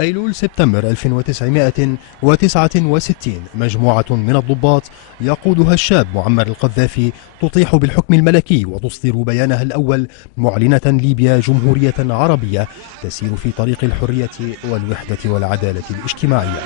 أيلول سبتمبر 1969 مجموعة من الضباط يقودها الشاب معمر القذافي تطيح بالحكم الملكي وتصدر بيانها الأول معلنة ليبيا جمهورية عربية تسير في طريق الحرية والوحدة والعدالة الاجتماعية.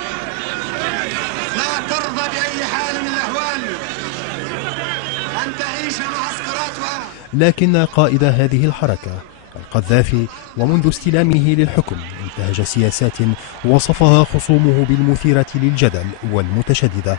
لا ترضى بأي حال من الأحوال أن تعيش معسكراتها. لكن قائد هذه الحركة القذافي ومنذ استلامه للحكم انتهج سياسات وصفها خصومه بالمثيرة للجدل والمتشددة.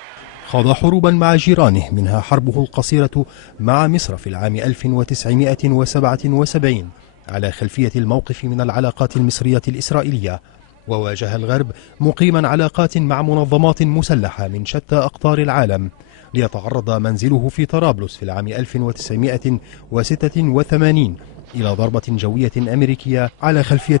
خاض حروبا مع جيرانه منها حربه القصيرة مع مصر في العام 1977 على خلفية الموقف من العلاقات المصرية الإسرائيلية، وواجه الغرب مقيما علاقات مع منظمات مسلحة من شتى أقطار العالم، ليتعرض منزله في طرابلس في العام 1986 إلى ضربة جوية أمريكية على خلفية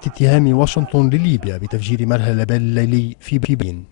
اتهام واشنطن لليبيا بتفجير مرهى لبال الليلي في برلين.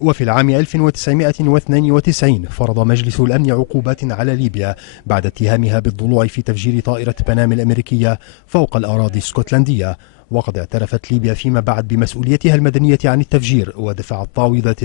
وفي العام 1992 فرض مجلس الأمن عقوبات على ليبيا بعد اتهامها بالضلوع في تفجير طائرة بنام الأمريكية فوق الأراضي الاسكتلندية، وقد اعترفت ليبيا فيما بعد بمسؤوليتها المدنية عن التفجير ودفعت تعويضات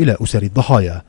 إلى أسر الضحايا.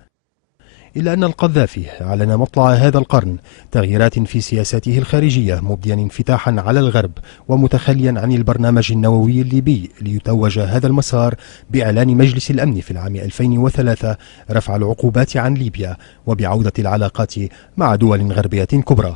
إلا أن القذافي أعلن مطلع هذا القرن تغييرات في سياساته الخارجية، مبديا انفتاحا على الغرب ومتخليا عن البرنامج النووي الليبي، ليتوج هذا المسار بإعلان مجلس الأمن في العام 2003 رفع العقوبات عن ليبيا وبعودة العلاقات مع دول غربية كبرى.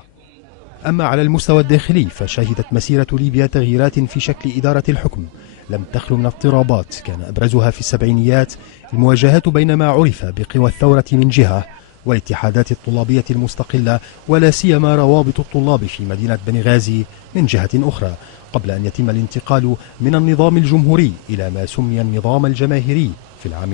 أما على المستوى الداخلي فشهدت مسيرة ليبيا تغييرات في شكل إدارة الحكم لم تخلو من اضطرابات، كان أبرزها في السبعينيات المواجهات بين ما عرف بقوى الثورة من جهة والاتحادات الطلابية المستقلة ولا سيما روابط الطلاب في مدينة بنغازي من جهة أخرى، قبل أن يتم الانتقال من النظام الجمهوري إلى ما سمي النظام الجماهيري في العام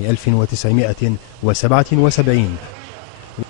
1977.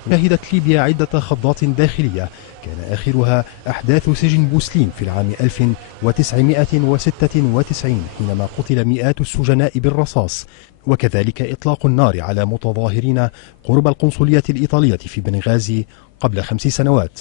شهدت ليبيا عدة خضات داخلية كان آخرها أحداث سجن بوسليم في العام 1996 حينما قتل مئات السجناء بالرصاص، وكذلك إطلاق النار على متظاهرين قرب القنصلية الإيطالية في بنغازي قبل 5 سنوات.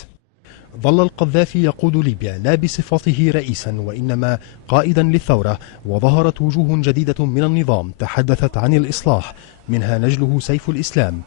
ظل القذافي يقود ليبيا لا بصفته رئيسا وإنما قائدا للثورة، وظهرت وجوه جديدة من النظام تحدثت عن الإصلاح، منها نجله سيف الإسلام.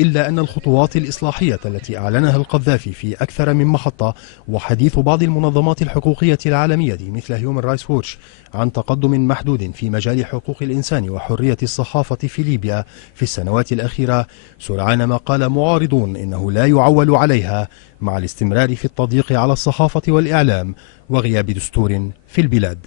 إلا أن الخطوات الإصلاحية التي أعلنها القذافي في أكثر من محطة وحديث بعض المنظمات الحقوقية العالمية مثل هيومن رايتس ووتش عن تقدم محدود في مجال حقوق الإنسان وحرية الصحافة في ليبيا في السنوات الأخيرة، سرعان ما قال معارضون إنه لا يعول عليها، مع الاستمرار في التضييق على الصحافة والإعلام وغياب دستور في البلاد.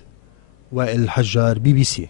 وائل الحجار، BBC.